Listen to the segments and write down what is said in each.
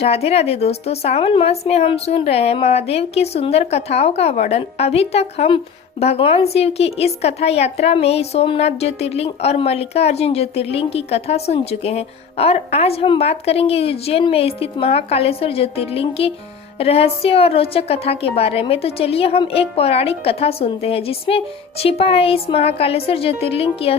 राधे राधे दोस्तों, सावन मास में हम सुन रहे हैं महादेव की सुंदर कथाओं का वर्णन। अभी तक हम भगवान शिव की इस कथा यात्रा में ही सोमनाथ ज्योतिर्लिंग और मल्लिकार्जुन ज्योतिर्लिंग की कथा सुन चुके हैं और आज हम बात करेंगे उज्जैन में स्थित महाकालेश्वर ज्योतिर्लिंग की रहस्य और रोचक कथा के बारे में। तो चलिए हम एक पौराणिक कथा सुनते हैं जिसमें छिपा है इस महाकालेश्वर ज्योतिर्लिंग की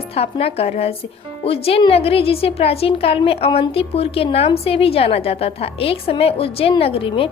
स्थापना का रहस्य। उज्जैन नगरी, जिसे प्राचीन काल में अवंतीपुर के नाम से भी जाना जाता था, एक समय उज्जैन नगरी में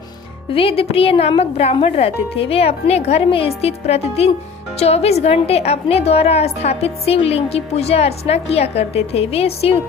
वेदप्रिय नामक ब्राह्मण रहते थे। वे अपने घर में स्थित प्रतिदिन 24 घंटे अपने द्वारा स्थापित शिवलिंग की पूजा अर्चना किया करते थे। वे शिव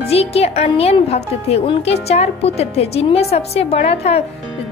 जी के अनन्य भक्त थे। उनके 4 पुत्र थे, जिनमें सबसे बड़ा था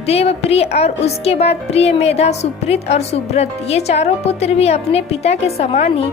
देवप्रिय और उसके बाद प्रिय, मेधा, सुप्रीत और सुब्रत। ये चारों पुत्र भी अपने पिता के समान ही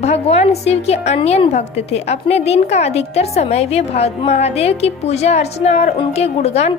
भगवान शिव के अनन्य भक्त थे। अपने दिन का अधिकतर समय वे महादेव की पूजा अर्चना और उनके गुणगान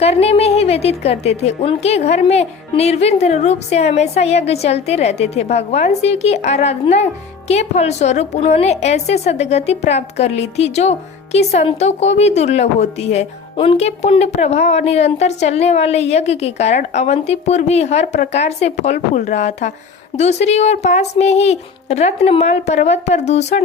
करने में ही व्यतीत करते थे। उनके घर में निर्विघ्न रूप से हमेशा यज्ञ चलते रहते थे। भगवान शिव की आराधना के फलस्वरूप उन्होंने ऐसे सद्गति प्राप्त कर ली थी जो कि संतों को भी दुर्लभ होती है। उनके पुण्य प्रभाव और निरंतर चलने वाले यज्ञ के कारण अवंतीपुर भी हर प्रकार से फल फूल रहा था। दूसरी ओर पास में ही रत्नमाल पर्वत पर दूषण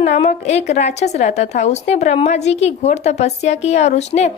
नामक एक राक्षस रहता था। उसने ब्रह्मा जी की घोर तपस्या की और उसने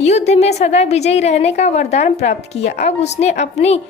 युद्ध में सदा विजयी रहने का वरदान प्राप्त किया। अब उसने अपनी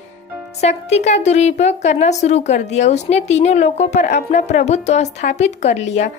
शक्ति का दुरुपयोग करना शुरू कर दिया। उसने तीनों लोकों पर अपना प्रभुत्व स्थापित कर लिया,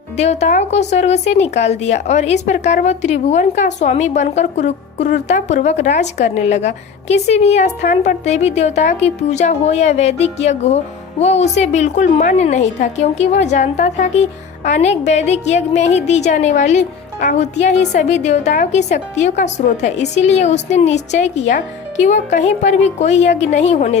देवताओं को स्वर्ग से निकाल दिया और इस प्रकार वह त्रिभुवन का स्वामी बनकर क्रूरता पूर्वक राज करने लगा। किसी भी स्थान पर देवी देवताओं की पूजा हो या वैदिक यज्ञ हो, वह उसे बिल्कुल मान्य नहीं था, क्योंकि वह जानता था कि अनेक वैदिक यज्ञ में ही दी जाने वाली आहुतियां ही सभी देवताओं की शक्तियों का स्रोत है। इसीलिए उसने निश्चय किया कि वह कहीं पर भी कोई यज्ञ नहीं होने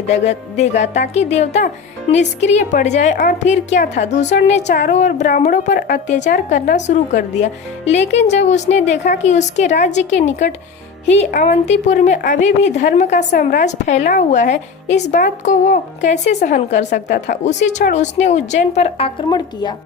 देगा ताकि देवता निष्क्रिय पड़ जाए। और फिर क्या था, दूषण ने चारों ओर ब्राह्मणों पर अत्याचार करना शुरू कर दिया। लेकिन जब उसने देखा कि उसके राज्य के निकट ही अवंतीपुर में अभी भी धर्म का साम्राज्य फैला हुआ है, इस बात को वो कैसे सहन कर सकता था। उसी क्षण उसने उज्जैन पर आक्रमण किया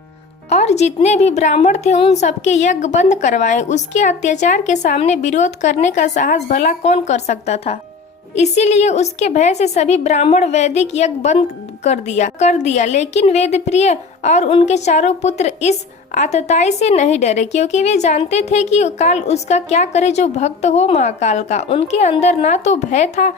और जितने भी ब्राह्मण थे उन सबके यज्ञ बंद करवाए। उसके अत्याचार के सामने विरोध करने का साहस भला कौन कर सकता था। इसीलिए उसके भय से सभी ब्राह्मण वैदिक यज्ञ बंद कर दिया। लेकिन वेदप्रिय और उनके चारों पुत्र इस आतताई से नहीं डरे, क्योंकि वे जानते थे कि काल उसका क्या करे जो भक्त हो महाकाल का। उनके अंदर ना तो भय था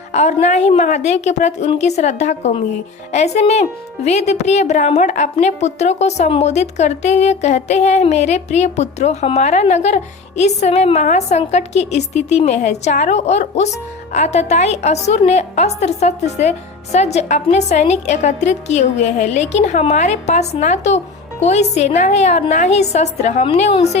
और ना ही महादेव के प्रति उनकी श्रद्धा कम हुई। ऐसे में वेदप्रिय ब्राह्मण अपने पुत्रों को संबोधित करते हुए कहते हैं, मेरे प्रिय पुत्रों, हमारा नगर इस समय महासंकट की स्थिति में है। चारों ओर उस आतताई असुर ने अस्त्र शस्त्र से सज्ज अपने सैनिक एकत्रित किए हुए हैं, लेकिन हमारे पास ना तो कोई सेना है और ना ही शस्त्र। हमने उनसे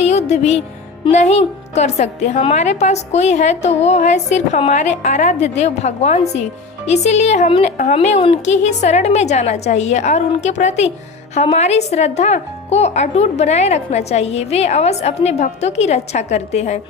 युद्ध भी नहीं कर सकते। हमारे पास कोई है तो वो है सिर्फ हमारे आराध्य देव भगवान शिव। इसीलिए हमें उनकी ही शरण में जाना चाहिए और उनके प्रति हमारी श्रद्धा को अटूट बनाए रखना चाहिए। वे अवश्य अपने भक्तों की रक्षा करते हैं।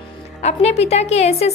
अपने पिता के ऐसे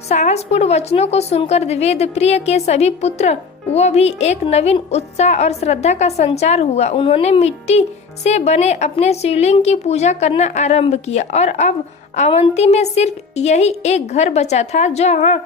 साहसपूर्ण वचनों को सुनकर वेदप्रिय के सभी पुत्र वो भी एक नवीन उत्साह और श्रद्धा का संचार हुआ। उन्होंने मिट्टी से बने अपने शिवलिंग की पूजा करना आरंभ किया और अब अवंती में सिर्फ यही एक घर बचा था जहाँ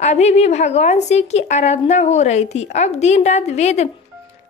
अभी भी भगवान शिव की आराधना हो रही थी। अब दिन रात वेद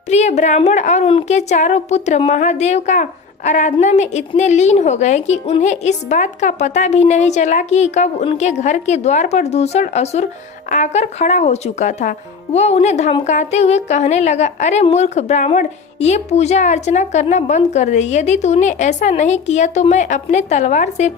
प्रिय ब्राह्मण और उनके चारों पुत्र महादेव का आराधना में इतने लीन हो गए कि उन्हें इस बात का पता भी नहीं चला कि कब उनके घर के द्वार पर दूषण असुर आकर खड़ा हो चुका था। वो उन्हें धमकाते हुए कहने लगा, अरे मूर्ख ब्राह्मण, ये पूजा अर्चना करना बंद कर दे। यदि तूने ऐसा नहीं किया तो मैं अपने तलवार से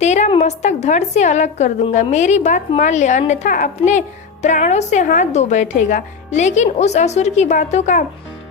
तेरा मस्तक धड़ से अलग कर दूंगा। मेरी बात मान ले, अन्यथा अपने प्राणों से हाथ धो बैठेगा। लेकिन उस असुर की बातों का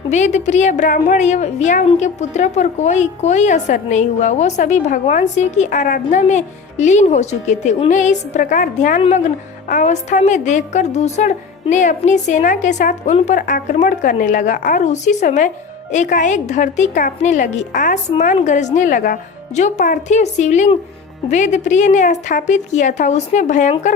वेदप्रिय ब्राह्मण या उनके पुत्रों पर कोई असर नहीं हुआ। वो सभी भगवान शिव की आराधना में लीन हो चुके थे। उन्हें इस प्रकार ध्यानमग्न अवस्था में देखकर दूषण ने अपनी सेना के साथ उन पर आक्रमण करने लगा और उसी समय एकाएक धरती कांपने लगी, आसमान गरजने लगा। जो पार्थिव शिवलिंग वेदप्रिय ने स्थापित किया था उसमें भयंकर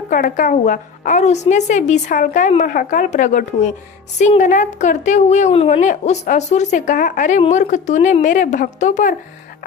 कड़का हुआ और उसमें से विशालकाय महाकाल प्रकट हुए। सिंहनाद करते हुए उन्होंने उस असुर से कहा, अरे मूर्ख, तूने मेरे भक्तों पर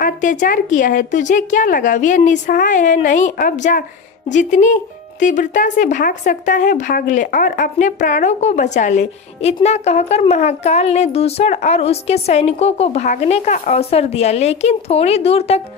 अत्याचार किया है। तुझे क्या लगा वे निसहाय है? नहीं, अब जा, जितनी तीव्रता से भाग सकता है भाग ले और अपने प्राणों को बचा ले। इतना कहकर महाकाल ने दूषण और उसके सैनिकों को भागने का अवसर दिया, लेकिन थोड़ी दूर तक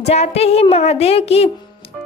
जाते ही महादेव की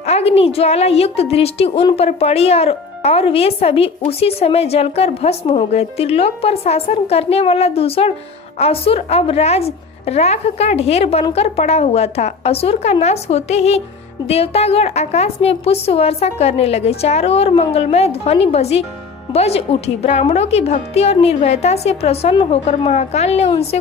अग्नि ज्वाला युक्त दृष्टि उन पर पड़ी और वे सभी उसी समय जलकर भस्म हो गए। त्रिलोक पर शासन करने वाला दूषण असुर अब राख का ढेर बनकर पड़ा हुआ था। असुर का नाश होते ही देवतागण आकाश में पुष्प वर्षा करने लगे। चारों ओर मंगलमय ध्वनि बज उठी। ब्राह्मणों की भक्ति और निर्भयता से प्रसन्न होकर महाकाल ने उनसे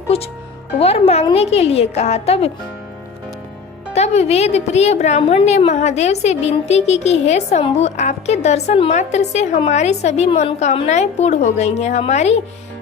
कुछ वर मांगने के लिए कहा। तब वेद प्रिय ब्राह्मण ने महादेव से विनती की कि हे शंभु, आपके दर्शन मात्र से हमारी सभी मनोकामनाएं पूर्ण हो गई हैं। हमारी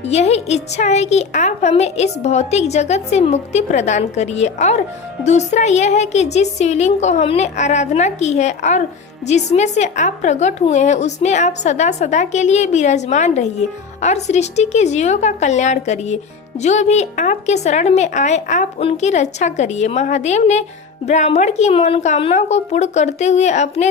यही इच्छा है कि आप हमें इस भौतिक जगत से मुक्ति प्रदान करिए, और दूसरा यह है कि जिस शिवलिंग को हमने आराधना की है और जिसमें से आप प्रकट हुए हैं, उसमें आप सदा सदा के लिए विराजमान रहिए और सृष्टि के जीवों का कल्याण करिए। जो भी आपके शरण में आए, आप उनकी रक्षा करिए। महादेव ने ब्राह्मण की मनोकामनाओं को पूर्ण करते हुए अपने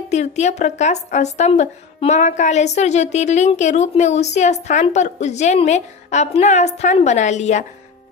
तृतीय प्रकाश स्तंभ महाकालेश्वर ज्योतिर्लिंग के रूप में उसी स्थान पर उज्जैन में अपना स्थान बना लिया।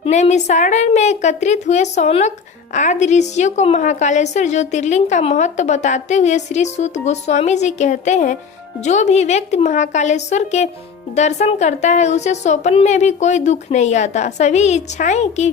नैमिषारण्य में एकत्रित हुए शौनक आदि ऋषियों को महाकालेश्वर ज्योतिर्लिंग का महत्व बताते हुए श्री सूत गोस्वामी जी कहते हैं, जो भी व्यक्ति महाकालेश्वर के दर्शन करता है, उसे स्वप्न में भी कोई दुख नहीं आता। सभी इच्छाएं की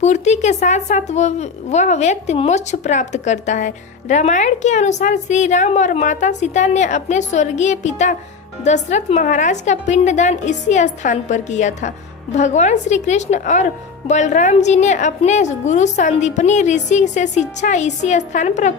पूर्ति के साथ साथ वह व्यक्ति मोक्ष प्राप्त करता है। रामायण के अनुसार श्री राम और माता सीता ने अपने स्वर्गीय पिता दशरथ महाराज का पिंडदान इसी स्थान पर किया था। भगवान श्री कृष्ण और बलराम जी ने अपने गुरु संदीपनी ऋषि से शिक्षा इसी स्थान पर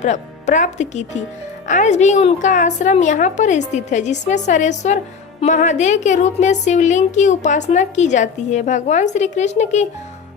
प्राप्त की थी। आज भी उनका आश्रम यहाँ पर स्थित है, जिसमें सरेश्वर महादेव के रूप में शिवलिंग की उपासना की जाती है। भगवान श्री कृष्ण की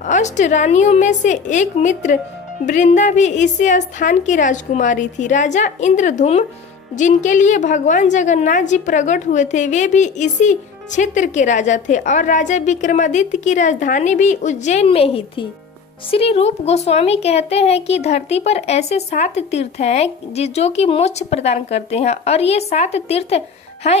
अष्ट रानियों में से एक मित्र वृंदा भी इसी स्थान की राजकुमारी थी। राजा इंद्रधुम्न, जिनके लिए भगवान जगन्नाथ जी प्रकट हुए थे, वे भी इसी क्षेत्र के राजा थे और राजा विक्रमादित्य की राजधानी भी उज्जैन में ही थी। श्री रूप गोस्वामी कहते हैं कि धरती पर ऐसे 7 तीर्थ हैं जो कि मोक्ष प्रदान करते हैं, और ये 7 तीर्थ हैं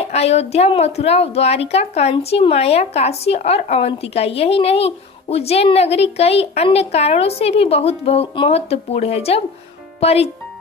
अयोध्या, मथुरा, द्वारिका, कांची, माया, काशी और अवंतिका। यही नहीं, उज्जैन नगरी कई अन्य कारणों से भी बहुत महत्वपूर्ण है। जब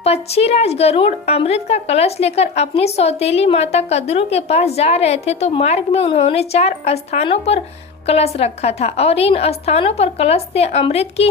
पक्षीराज गरुड़ अमृत का कलश लेकर अपनी सौतेली माता कद्रू के पास जा रहे थे, तो मार्ग में उन्होंने 4 स्थानों पर कलश रखा था और इन स्थानों पर कलश से अमृत की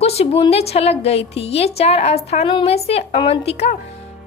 कुछ बूंदें छलक गई थी। ये 4 स्थानों में से अवंतिका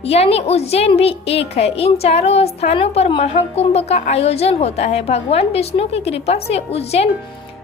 यानी उज्जैन भी एक है। इन चारों स्थानों पर महाकुंभ का आयोजन होता है। भगवान विष्णु की कृपा से उज्जैन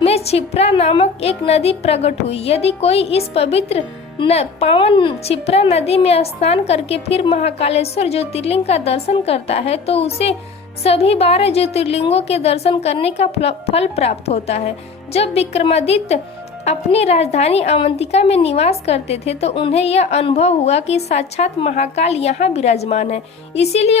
में क्षिप्रा नामक एक नदी प्रकट हुई। यदि कोई इस पवित्र पावन क्षिप्रा नदी में स्नान करके फिर महाकालेश्वर ज्योतिर्लिंग का दर्शन करता है, तो उसे सभी 12 ज्योतिर्लिंगों के दर्शन करने का फल प्राप्त होता है। जब विक्रमादित्य अपनी राजधानी अवंतिका में निवास करते थे, तो उन्हें यह अनुभव हुआ कि साक्षात महाकाल यहाँ विराजमान है। इसीलिए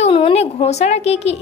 उन्होंने घोषणा की कि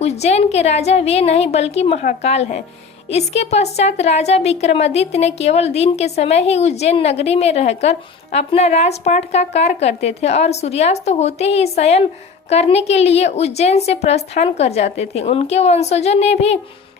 उज्जैन के राजा वे नहीं बल्कि महाकाल हैं। इसके पश्चात राजा विक्रमादित्य ने केवल दिन के समय ही उज्जैन नगरी में रहकर अपना राजपाट का कार्य करते थे और सूर्यास्त होते ही शयन करने के लिए उज्जैन से प्रस्थान कर जाते थे। उनके वंशजों ने भी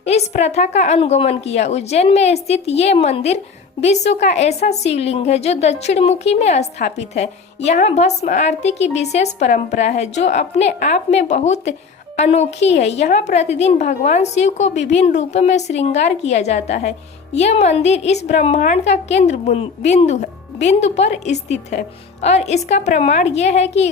इस प्रथा का अनुगमन किया। उज्जैन में स्थित ये मंदिर विश्व का ऐसा शिवलिंग है जो दक्षिण मुखी में स्थापित है। यहाँ भस्म आरती की विशेष परंपरा है, जो अपने आप में बहुत अनोखी है। यहाँ प्रतिदिन भगवान शिव को विभिन्न रूपों में श्रृंगार किया जाता है। यह मंदिर इस ब्रह्मांड का केंद्र बिंदु पर स्थित है, और इसका प्रमाण यह है कि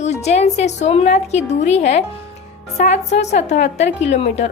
उज्जैन से सोमनाथ की दूरी है 777 किलोमीटर,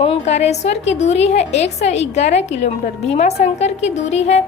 ओंकारेश्वर की दूरी है 111 किलोमीटर, भीमाशंकर की दूरी है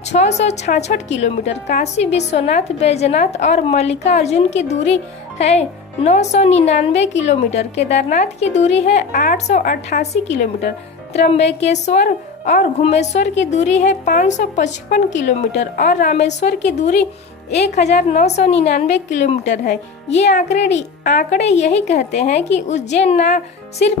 666 किलोमीटर, काशी विश्वनाथ, बैजनाथ और मल्लिकार्जुन की दूरी है 999 किलोमीटर, केदारनाथ की दूरी है 888 किलोमीटर, त्र्यंबकेश्वर और घुमेश्वर की दूरी है 555 किलोमीटर और रामेश्वर की दूरी 1999 किलोमीटर है। ये आंकड़े यही कहते हैं कि उज्जैन न सिर्फ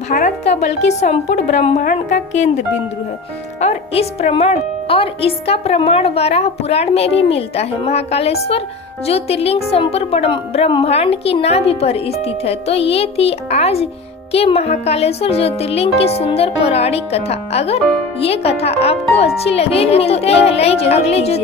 भारत का बल्कि संपूर्ण ब्रह्मांड का केंद्र बिंदु है। और इसका प्रमाण वराह पुराण में भी मिलता है। महाकालेश्वर ज्योतिर्लिंग संपूर्ण ब्रह्मांड की नाभि पर स्थित है। तो ये थी आज के महाकालेश्वर ज्योतिर्लिंग की सुंदर पौराणिक कथा। अगर ये कथा आपको अच्छी लगी है तो एक लाइक जरूर कीजिए।